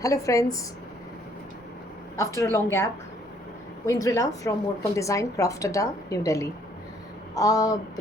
Hello friends, after a long gap, Indrila from Morpon Design, Craft Adda, New Delhi.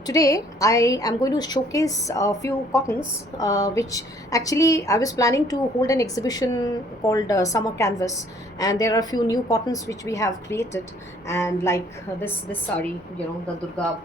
Today I am going to showcase a few cottons which actually I was planning to hold an exhibition called Summer Canvas, and there are a few new cottons which we have created, and like this sari, the Durga,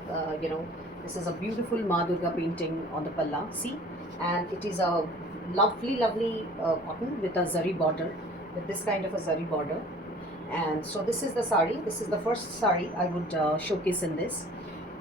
this is a beautiful Ma Durga painting on the palla, see, and it is a lovely cotton with a zari border, with this kind of a zari border. And so this is the sari, this is the first sari I would showcase in this.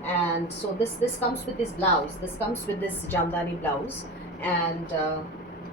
And so this comes with this blouse, this comes with this jamdani blouse, and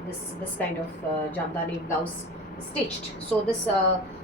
this kind of jamdani blouse stitched. So this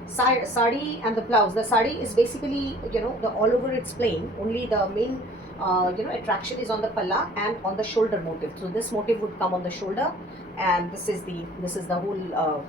sari and the blouse, the sari is basically, the all over it's plain, only the main attraction is on the palla and on the shoulder motif. So this motif would come on the shoulder, and this is the whole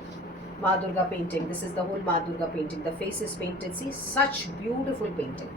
Ma Durga painting. This is the whole Ma Durga painting. The face is painted. See, such beautiful painting,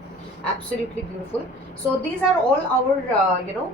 absolutely beautiful. So these are all our,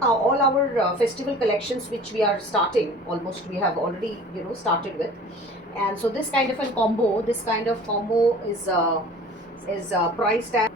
all our festival collections which we are starting. Almost we have already, started with. And so this kind of a combo, is priced at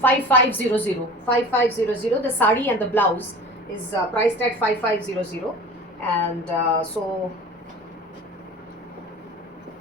5500. 5500. The sari and the blouse is priced at 5500, and so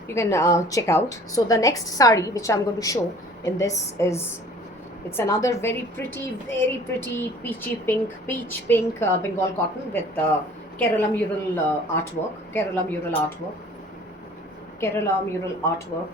you can check out. So the next sari which I'm going to show in this is, it's another very pretty peach pink Bengal cotton with Kerala mural artwork.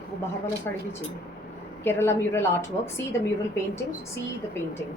वो बाहर वाला साड़ी भी चाहिए. Kerala mural artwork. See the mural painting. See the painting.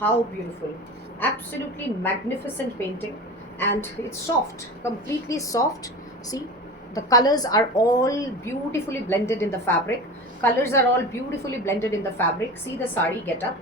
How beautiful! Absolutely magnificent painting, and it's soft, completely soft. See, the colors are all beautifully blended in the fabric. Colors are all beautifully blended in the fabric. See the sari get up,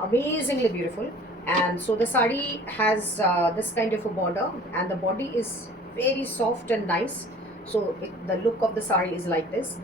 amazingly beautiful. And so the sari has this kind of a border, and the body is very soft and nice. So the look of the sari is like this.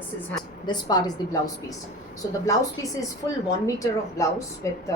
This part is the blouse piece. So the blouse piece is full 1 meter of blouse with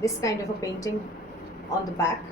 this kind of a painting on the back,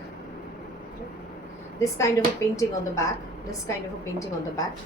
this kind of a painting on the back, this kind of a painting on the back,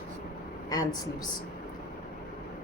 and sleeves.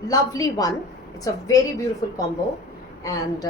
Lovely one. It's a very beautiful combo, and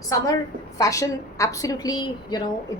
summer fashion, absolutely,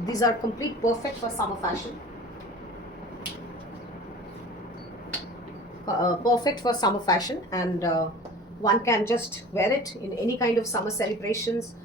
these are complete perfect for summer fashion. Perfect for summer fashion, and one can just wear it in any kind of summer celebrations,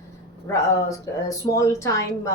small time,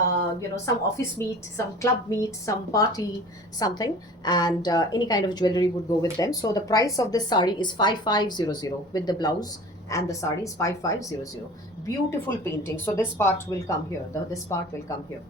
some office meet, some club meet, some party, something, and any kind of jewelry would go with them. So the price of this sari is 5500 with the blouse, and the sari is 5500. Beautiful painting. So this part will come here. This part will come here.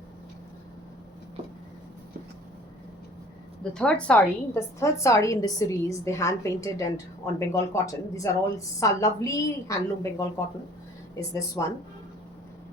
The third sari in this series, they hand painted and on Bengal cotton. These are all lovely handloom Bengal cotton. Is this one?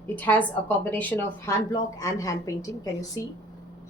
It has a combination of hand block and hand painting. Can you see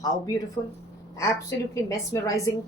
how beautiful? Absolutely mesmerizing.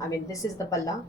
I mean, this is the palla.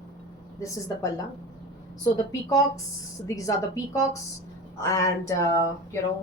So the peacocks. These are the peacocks, and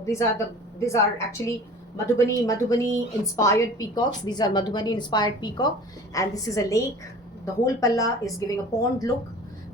these are actually Madhubani inspired peacocks. These are Madhubani inspired peacock, and this is a lake. The whole palla is giving a pond look,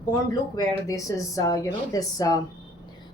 where this is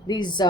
these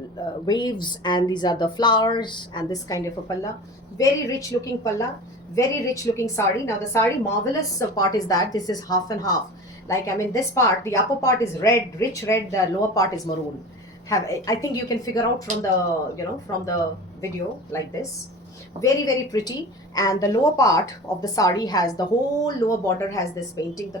waves, and these are the flowers, and this kind of a palla. Very rich looking palla, very rich looking sari. Now the sari marvelous part is that this is half and half. Like, I mean, this part, the upper part is red, rich red, the lower part is maroon. I think you can figure out from the video, like this. Very pretty. And the lower part of the sari has, the whole lower border has this painting. The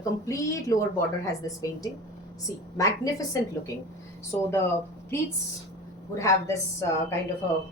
complete lower border has this painting. See, magnificent looking. So the pleats would have this kind of a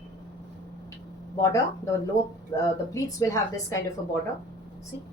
border. The pleats will have this kind of a border. See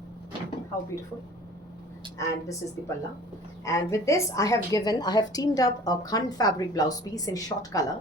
how beautiful. And this is the palla. And with this, I have teamed up a khand fabric blouse piece in short color.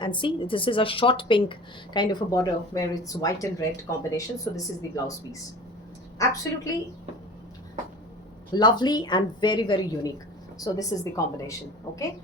And see, this is a short pink kind of a border where it's white and red combination. So this is the blouse piece. Absolutely lovely and very unique. So this is the combination. Okay,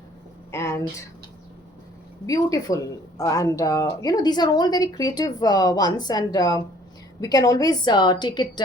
and beautiful. And these are all very creative ones, and We can always take it,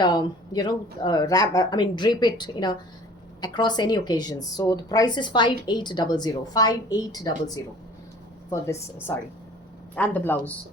drape it in a across any occasions. So the price is 5800, 5800 for this sari and the blouse.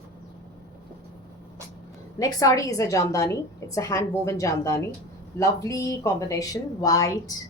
Next sari is a jamdani. It's a hand woven jamdani. Lovely combination, white,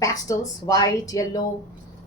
pastels, white, yellow.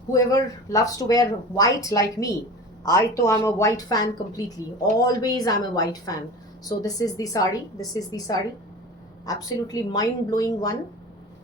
Whoever loves to wear white like me, I'm a white fan completely. Always I'm a white fan. So this is the sari. This is the sari. Absolutely mind blowing one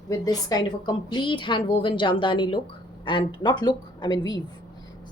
with this kind of a complete hand woven jamdani look, and not look, I mean weave.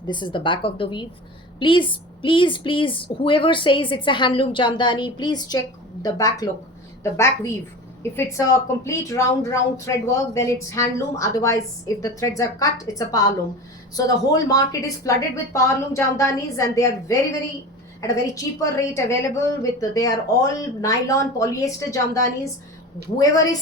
This is the back of the weave. Please, please, please, whoever says it's a handloom jamdani, please check the back look, the back weave. If it's a complete round thread work, then it's handloom. Otherwise, if the threads are cut, it's a powerloom. So the whole market is flooded with powerloom jamdanis, and they are very at a very cheaper rate available. With they are all nylon polyester jamdanis. Whoever is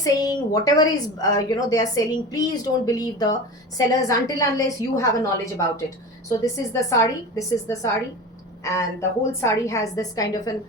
saying whatever is they are selling, please don't believe the sellers until unless you have a knowledge about it. So this is the sari. This is the sari, and the whole sari has this kind of an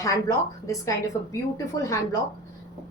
hand block. This kind of a beautiful hand block.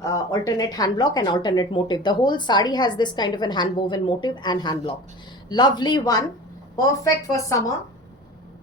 Alternate hand block and alternate motif. The whole sari has this kind of an hand woven motif and hand block. Lovely one, perfect for summer.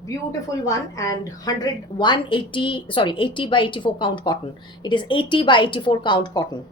Beautiful one, and 180, sorry, 80 by 84 count cotton. It is 80 by 84 count cotton.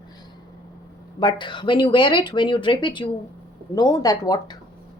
But when you wear it, when you drape it, you know that what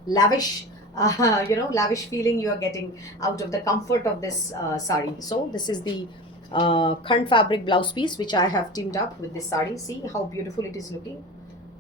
lavish lavish feeling you are getting out of the comfort of this sari. So this is the khand fabric blouse piece which I have teamed up with this sari. See how beautiful it is looking.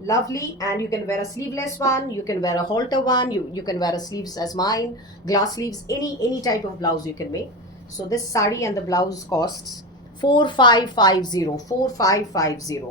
Lovely. And you can wear a sleeveless one, you can wear a halter one, you can wear a sleeves as mine, glass sleeves, any type of blouse you can make. So this sari and the blouse costs 4550, 4550.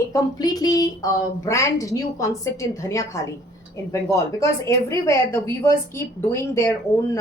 A completely brand new concept in Dhania Khali in Bengal, because everywhere the weavers keep doing their own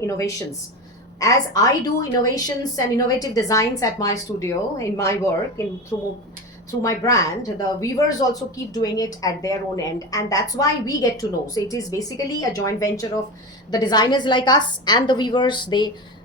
innovations. As I do innovations and innovative designs at my studio in my work in through my brand, the weavers also keep doing it at their own end, and that's why we get to know. So it is basically a joint venture of the designers like us and the weavers.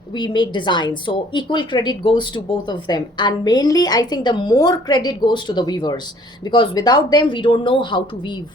We make designs, so equal credit goes to both of them, and mainly I think the more credit goes to the weavers, because without them we don't know how to weave.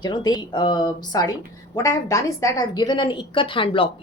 They sari, what I have done is that I've given an ikat hand block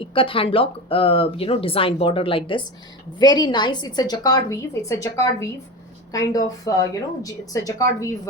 design border like this. Very nice. It's a jacquard weave. It's a jacquard weave kind of it's a jacquard weave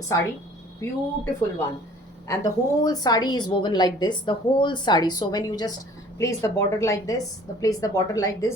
sari. Beautiful one. And the whole sari is woven like this, the whole sari. So when you just place the border like this,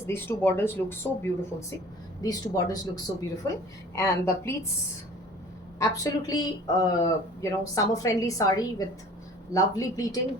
these two borders look so beautiful. See, these two borders look so beautiful, and the pleats, absolutely summer friendly sari with lovely pleating,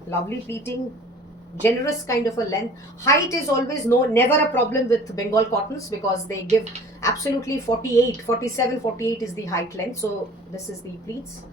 generous kind of a length. Height is always never a problem with Bengal cottons, because they give absolutely 48, 47, 48 is the height length. So this is the pleats,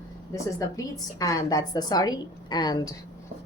and that's the sari. And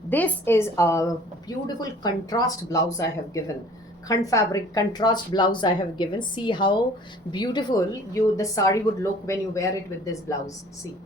this is a beautiful contrast blouse I have given, khand fabric contrast blouse I have given. See how beautiful the sari would look when you wear it with this blouse. See,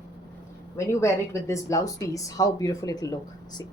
when you wear it with this blouse piece, how beautiful it will look. See,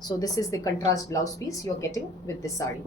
so this is the contrast blouse piece you're getting with this sari.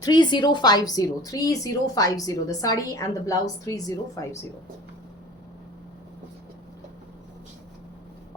3050, the sari and the blouse 3050.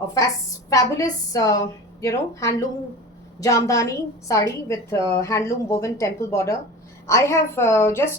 A fabulous handloom jamdani sari with handloom woven temple border. I have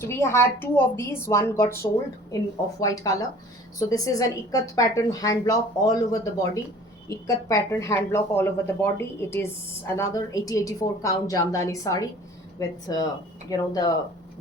we had two of these. One got sold in off-white color. So this is an ikat pattern hand block all over the body. Ikat pattern hand block all over the body. It is another 80-84 count jamdani sari with the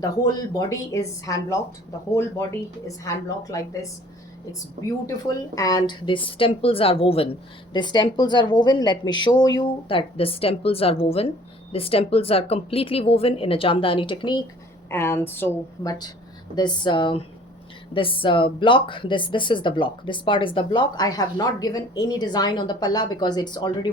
whole body is hand blocked. The whole body is hand blocked like this. It's beautiful, and these temples are woven. These temples are woven. Let me show you that these temples are woven. These temples are completely woven in a jamdani technique. And so, but this block, this is the block. This part is the block. I have not given any design on the palla because it's already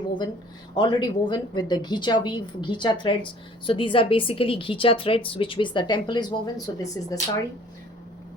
woven with the ghicha weave, ghicha threads. So these are basically ghicha threads which the temple is woven. So this is the sari.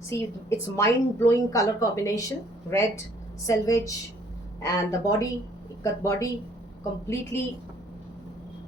See, it's mind-blowing color combination, red, selvage, and the body, ikat body, completely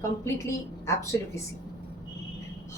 Completely, absolutely, see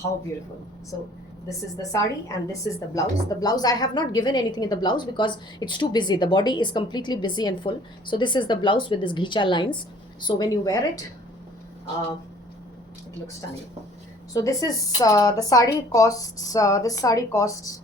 how beautiful. So this is the sari and this is the blouse. The blouse, I have not given anything in the blouse because it's too busy. The body is completely busy and full. So this is the blouse with this ghicha lines. So when you wear it, uh, it looks stunning. So this is the sari costs. This sari costs.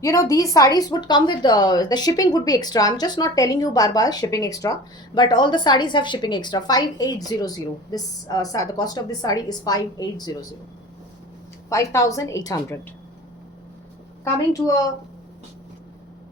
You know, these sarees would come with the shipping would be extra. I'm just not telling you barbar shipping extra, but all the sarees have shipping extra. 5800. This the cost of this saree is 5800. 5800. Coming to a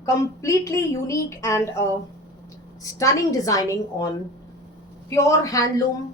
completely unique and stunning designing on pure handloom,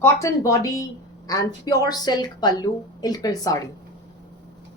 cotton body, and pure silk pallu ilkal sari.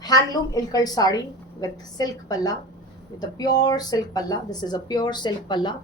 Handloom ilkal sari with silk palla, with a pure silk palla. This is a pure silk palla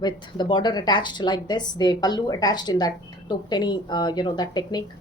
with the border attached like this. The pallu attached in that tokteni, that technique.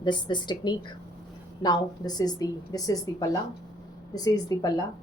This technique. Now this is the palla. This is the palla,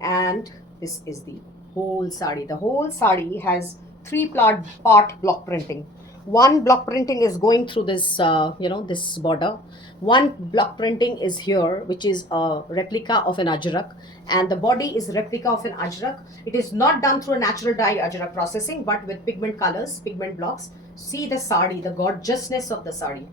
and this is the whole sari. The whole sari has three part block printing. One block printing is going through this, this border. One block printing is here, which is a replica of an ajrak, and the body is replica of an ajrak. It is not done through a natural dye ajrak processing, but with pigment colors, pigment blocks. See the sari, the gorgeousness of the sari.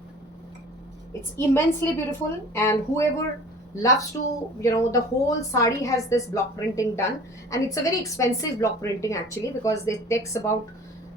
It's immensely beautiful, and whoever loves to, the whole sari has this block printing done, and it's a very expensive block printing actually, because it takes about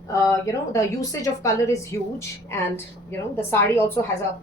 the usage of color is huge, and the sari also has a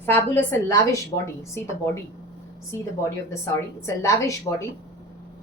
fabulous and lavish body. See the body, see the body of the sari. It's a lavish body.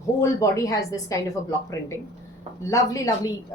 Whole body has this kind of a block printing. Lovely, lovely,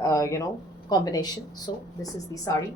combination. So this is the sari,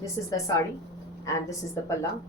this is the sari, and this is the palla,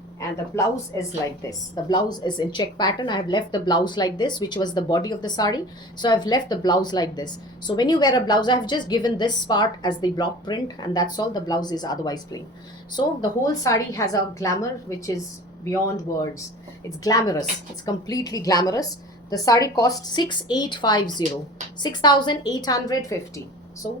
and the blouse is like this. The blouse is in check pattern. I have left the blouse like this, which was the body of the sari, so I've left the blouse like this. So when you wear a blouse, I have just given this part as the block print, and that's all. The blouse is otherwise plain. So the whole sari has a glamour which is beyond words. It's glamorous, it's completely glamorous. The sari costs 6850, 6850. So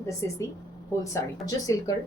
this is the whole sari. Gorgeous silker,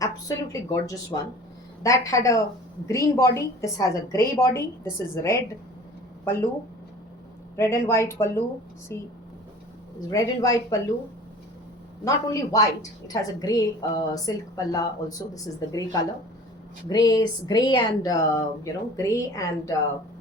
absolutely gorgeous one. That had a green body. This has a gray body. This is red pallu, red and white pallu. See, red and white pallu. Not only white, it has a gray silk palla also. This is the gray color, gray and gray and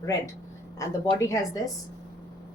red, and the body has this.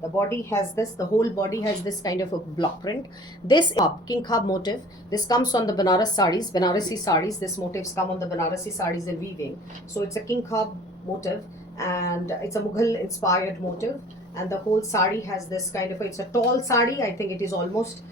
The body has this, the whole body has this kind of a block print. This king khab motif, this comes on the Banaras sarees, Banarasi sarees. This motifs come on the Banarasi sarees in weaving. So it's a king khab motif, and it's a Mughal inspired motif. And the whole sari has this kind of, it's a tall sari. I think it is almost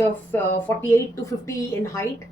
of 48 to 50 in height.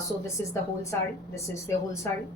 So this is the whole sari. This is the whole sari.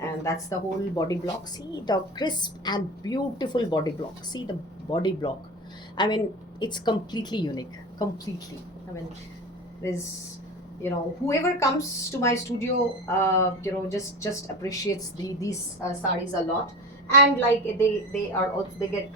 And that's the whole body block. See the crisp and beautiful body block. See the body block. I mean, it's completely unique. Completely. I mean, there's, whoever comes to my studio, just appreciates these sarees a lot, and like they are also, they get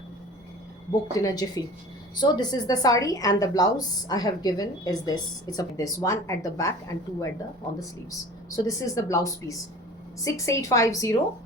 booked in a jiffy. So this is the sari, and the blouse I have given is this. It's this one at the back and two at the on the sleeves. So this is the blouse piece. 6850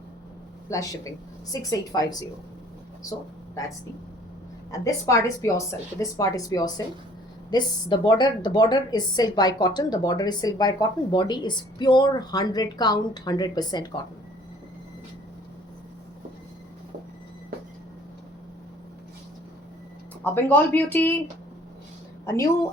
plus shipping. 6850. So that's the, and this part is pure silk. This part is pure silk. The border is silk by cotton. The border is silk by cotton. Body is pure 100 count, 100% cotton. A Bengal Beauty, a new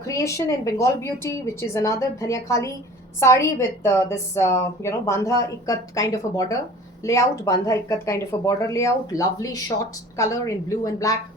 creation in Bengal Beauty, which is another Dhania Khali sari with this bandha ikkat kind of a border layout, bandha ikkat kind of a border layout. Lovely short color in blue and black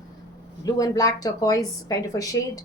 turquoise kind of a shade.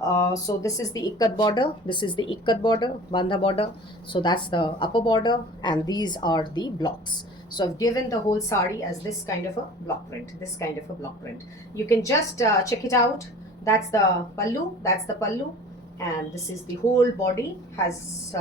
So this is the ikkat border, this is the ikkat border, bandha border. So that's the upper border, and these are the blocks. So I've given the whole sari as this kind of a block print, this kind of a block print. You can just check it out. That's the pallu, and this is the whole body has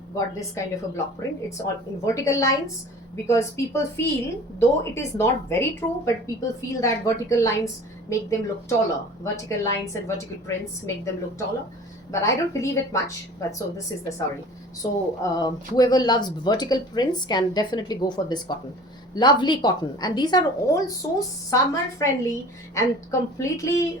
got this kind of a block print. It's all in vertical lines because people feel, though it is not very true, but people feel that vertical lines make them look taller. Vertical lines and vertical prints make them look taller. But I don't believe it much. But so this is the sari. So whoever loves vertical prints can definitely go for this cotton. Lovely cotton, and these are all so summer friendly and completely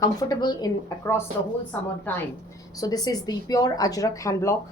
comfortable in across the whole summer time. So this is the pure Ajrak hand block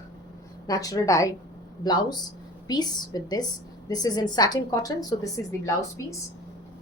natural dye blouse piece with this. This is in satin cotton, so this is the blouse piece.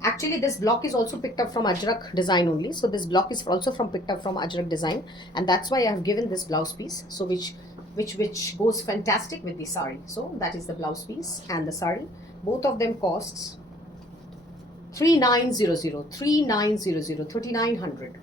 Actually, this block is also picked up from Ajrak design only. So this block is also from picked up from Ajrak design, and that's why I have given this blouse piece. So which goes fantastic with the sari. So that is the blouse piece and the sari. Both of them costs 3900, 3900, 3900.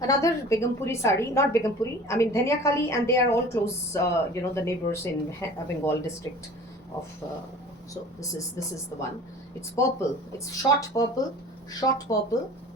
Another Begumpuri sari, not Begumpuri, I mean Dhaniakhali, and they are all close, the neighbors in Bengal district of. So this is the one. It's purple. It's short purple,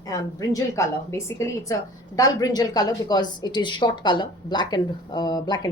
and brinjal color. Basically, it's a dull brinjal color because it is short color, black and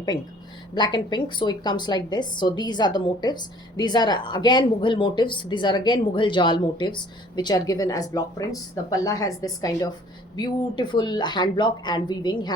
pink. Black and pink, so it comes like this. So these are the motifs. These are again Mughal motifs. These are again Mughal Jal motifs, which are given as block prints. The palla has this kind of beautiful hand block and weaving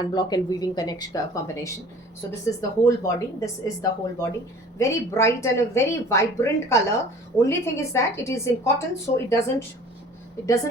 combination. So this is the whole body. This is the whole body. Very bright and a very vibrant color. Only thing is that it is in cotton, so it doesn't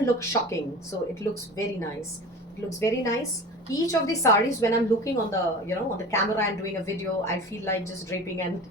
look shocking. So it looks very nice. It looks very nice. Each of the saris, when I'm looking on the on the camera and doing a video, I feel like just draping and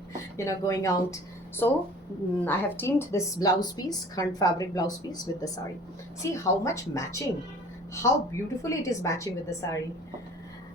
going out. So I have teamed this blouse piece, khand fabric blouse piece, with the sari. See how much matching, how beautifully it is matching with the sari.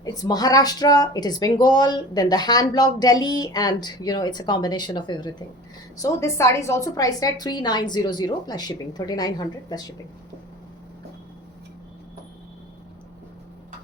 It's Maharashtra, it is Bengal, then the hand block Delhi, and it's a combination of everything. So this sari is also priced at 3900 plus shipping, 3900 plus shipping.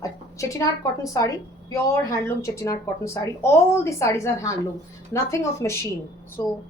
A Chettinad cotton sari, pure handloom Chettinad cotton sari. All the saris are handloom, nothing of machine. So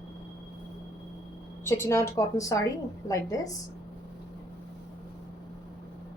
Chettinad cotton sari like this.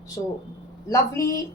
So lovely,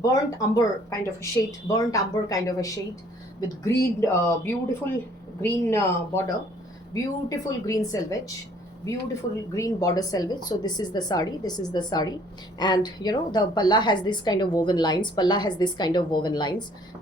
burnt umber kind of a shade, with green, beautiful green border, beautiful green selvage, beautiful green border selvage. So this is the sari, and the palla has this kind of woven lines.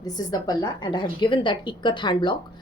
This is the palla, and I have given that ikkat hand block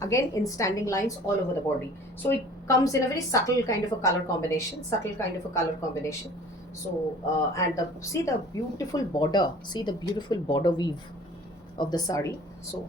again in standing lines all over the body. So it comes in a very subtle kind of a color combination. So and see the beautiful border, weave of the sari. So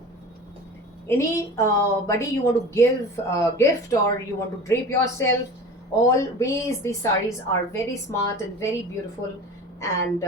any buddy you want to give gift, or you want to drape yourself, always these saris are very smart and very beautiful, and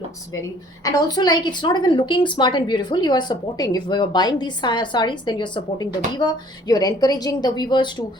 looks very, and also, like, it's not even looking smart and beautiful, you are supporting. If you are buying these saris, then you're supporting the weaver, you're encouraging the weavers to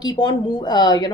keep on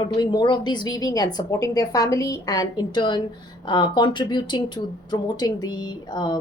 doing more of this weaving and supporting their family, and in turn contributing to promoting the I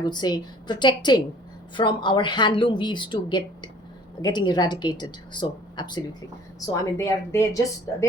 would say protecting from our handloom weaves to getting eradicated. So absolutely. So I mean, they are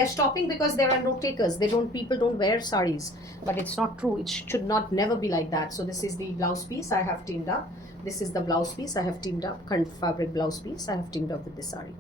stopping because there are no takers. People don't wear saris, but it's not true. It should not never be like that. So this is the blouse piece I have teamed up. Khand fabric blouse piece I have teamed up with this sari.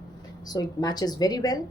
So it matches very well.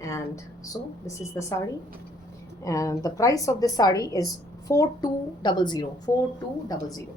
And so this is the sari, and the price of the sari is 4200.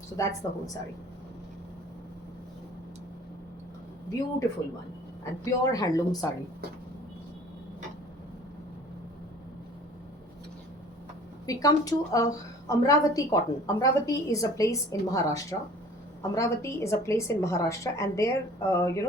So that's the whole sari. Beautiful one, and pure handloom sari. We come to Amravati cotton. Amravati is a place in Maharashtra. And there,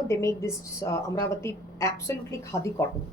they make this Amravati absolutely khadi cotton,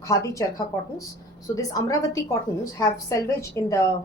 khadi charkha cottons. So this Amravati cottons have selvage in the,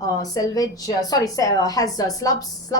has slubs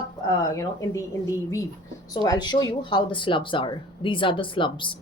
in the weave. So I'll show you how the slubs are. These are the slubs.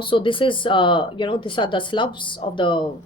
So this is these are the slubs of the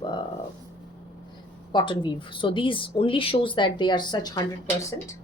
cotton weave. So these only shows that they are such 100%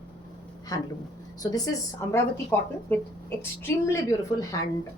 handloom. So this is Amravati cotton with extremely beautiful hand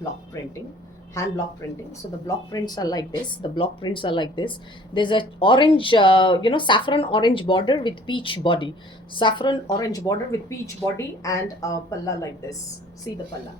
block printing. hand block printing. So the block prints are like this. The block prints are like this. There's a orange, saffron orange border with peach body. Saffron orange border with peach body and a palla like this. See the palla.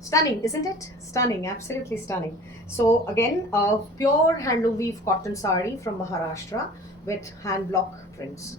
Stunning, isn't it? Stunning, absolutely stunning. So again, a pure handloom weave cotton sari from Maharashtra with hand block prints.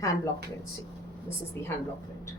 Hand block prints. See, this is the hand block print.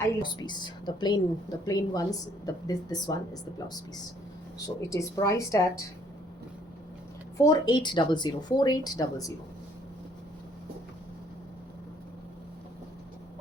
I blouse piece. The plain ones. This one is the blouse piece. So it is priced at 4800. 4800.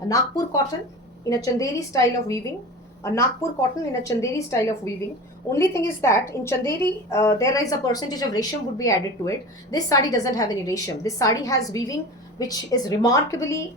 A Nagpur cotton in a Chanderi style of weaving. A Nagpur cotton in a Chanderi style of weaving. Only thing is that in Chanderi, there is a percentage of resham would be added to it. This sari doesn't have any resham. This sari has weaving which is remarkably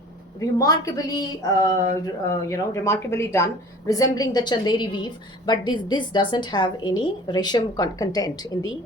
done, resembling the Chanderi weave, but this doesn't have any resham content in the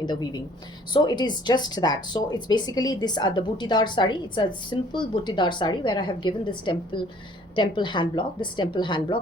in the weaving. So it is just that. So it's basically this the bootidar sari. It's a simple bootidar sari where I have given this temple hand block,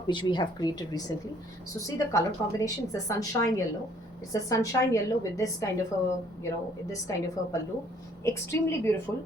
which we have created recently. So see the color combination. It's a sunshine yellow. It's a sunshine yellow with this kind of a pallu. Extremely beautiful.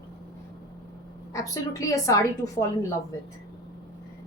Absolutely a sari to fall in love with.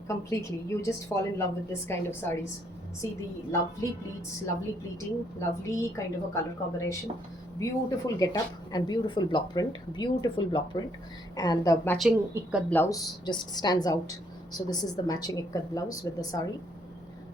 Completely. You just fall in love with this kind of saris. See the lovely pleats, lovely pleating, lovely kind of a color combination. Beautiful get up and beautiful block print. Beautiful block print. And the matching ikat blouse just stands out. So this is the matching ikat blouse with the sari.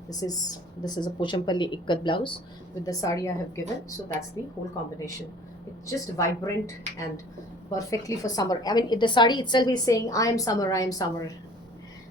This is a Pochampalli ikat blouse with the sari I have given. So that's the whole combination. It's just vibrant and perfectly for summer. I mean, the sari itself is saying, I am summer, I am summer.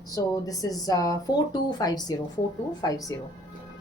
So this is 4250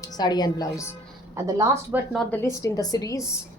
sari and blouse. And the last but not the least in the series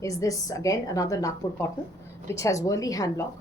is this, again, another Nagpur cotton, which has Worli hand block,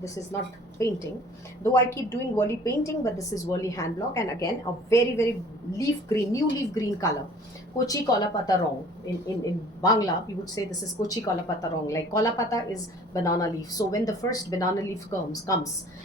This is not painting, though I keep doing Worli painting, but this is Worli hand block, and again a very, very leaf green, new leaf green color. Kochi Kolapata Rong. In Bangla, we would say this is Kochi Kolapata Rong. Like Kolapata is banana leaf. So when the first banana leaf comes,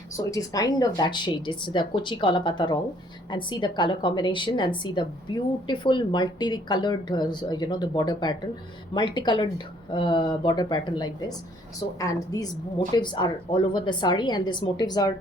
so it is kind of that shade. It's the Kochi Kolapata Rong. And see the color combination and see the beautiful multicolored, the border pattern, multicolored border pattern like this. So, and these motifs are all over the sari, and these motifs are,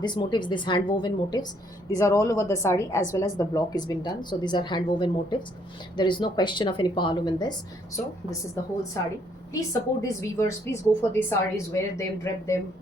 this hand woven motifs, these are all over the sari, as well as the block has been done. So these are hand woven motifs. There is no question of any palum in this. So this is the whole sari. Please support these weavers. Please go for these saris, wear them, drape them,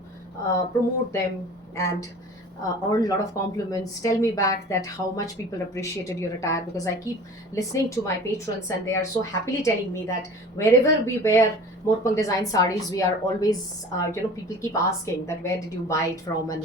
promote them, and earn a lot of compliments. Tell me back that how much people appreciated your attire, because I keep listening to my patrons and they are so happily telling me that wherever we wear Morpang Design saris, we are always, people keep asking that where did you buy it from, and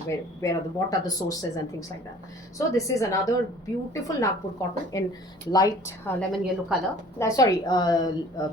what are the sources and things like that. So this is another beautiful Nagpur cotton in light lemon yellow color.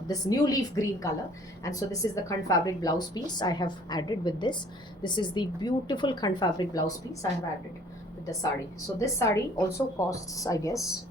This new leaf green color. And so this is the khand fabric blouse piece I have added with this. This is the beautiful khand fabric blouse piece I have added with the sari. So this sari also costs, I guess,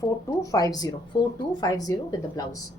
4250 with the blouse.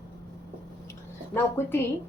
Now quickly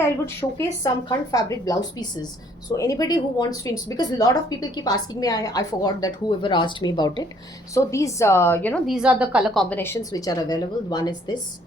I would showcase some khand fabric blouse pieces. So anybody who wants to, because a lot of people keep asking me, I forgot that whoever asked me about it. So these, these are the color combinations which are available. One is this,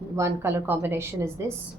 one color combination is this,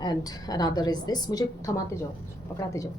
and another is this. Mujhe thamate jao, pakrate jao.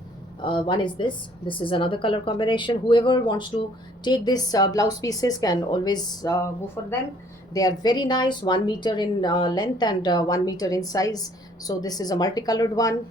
One is this. This is another color combination. Whoever wants to take this blouse pieces can always go for them. They are very nice, 1 meter in length and 1 meter in size. So this is a multicolored one.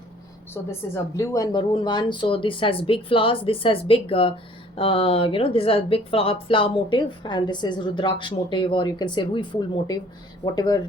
So this is a blue and maroon one. So this has big flowers. This has big, this is a big flower motive, and this is Rudraksh motive, or you can say Rui Fool motive, whatever,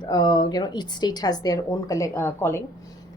each state has their own calling.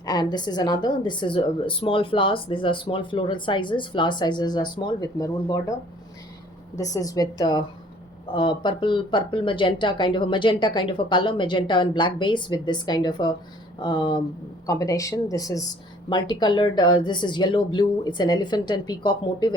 And this is another. This is small flowers. These are small floral sizes. Flower sizes are small with maroon border. This is with purple magenta kind of a color, magenta and black base with this kind of a combination. This is multicolored. This is yellow blue. It's an elephant and peacock motive.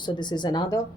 So this is another.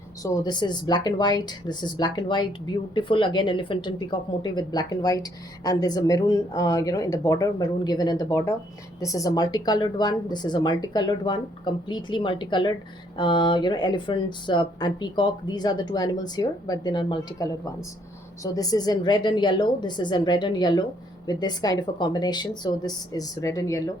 So this is black and white, this is black and white, beautiful, again elephant and peacock motif with black and white, and there's a maroon, in the border, maroon given in the border. This is a multicolored one, this is a multicolored one, completely multicolored, elephants and peacock, these are the two animals here, but then are multicolored ones. So this is in red and yellow, this is in red and yellow with this kind of a combination. So this is red and yellow,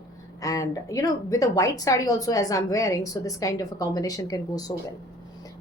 and with a white sari also as I'm wearing, so this kind of a combination can go so well.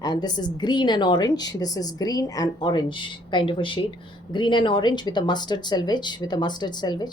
And this is green and orange, this is green and orange kind of a shade, green and orange with a mustard selvage,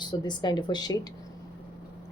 so this kind of a shade.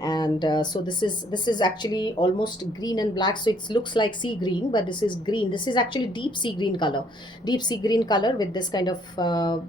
And so this is actually almost green and black, so it looks like sea green, but this is green, this is actually deep sea green color, deep sea green color with this kind of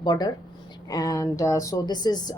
border. And so this is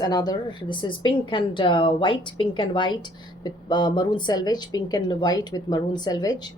another, this is pink and white, pink and white with maroon selvage, pink and white with maroon selvage.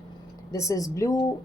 This is blue,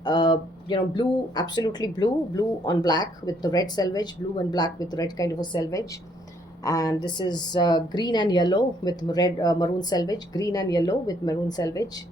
blue, absolutely blue, blue on black with the red selvage, blue and black with red kind of a selvage. And this is green and yellow with red, maroon selvage, green and yellow with maroon selvage,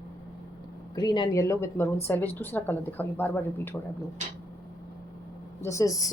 green and yellow with maroon selvage. दूसरा colour दिखाओ, ये बार बार repeat हो रहा है blue. This is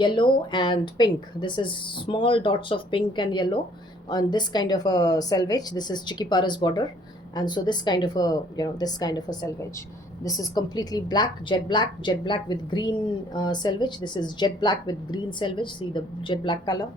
yellow and pink. This is small dots of pink and yellow on this kind of a selvage. This is Chiquipara's border, and so this kind of a this kind of a selvage. This is completely black, jet black with green selvage. This is jet black with green selvage. See the jet black color.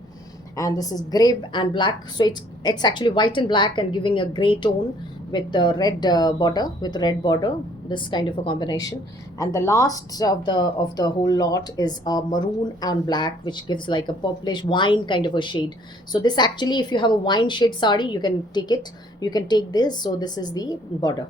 And this is gray and black, so it's actually white and black and giving a gray tone with the red border, this kind of a combination. And the last of the whole lot is a maroon and black, which gives like a purplish wine kind of a shade. So this actually, if you have a wine shade sari, you can take it, you can take this. So this is the border.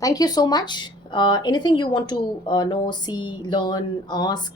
Thank you so much. Anything you want to know, see, learn, ask,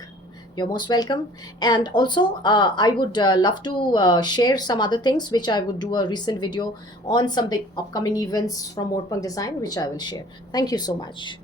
you're most welcome. And also, I would love to share some other things, which I would do a recent video on some of the upcoming events from Morpung Design, which I will share. Thank you so much.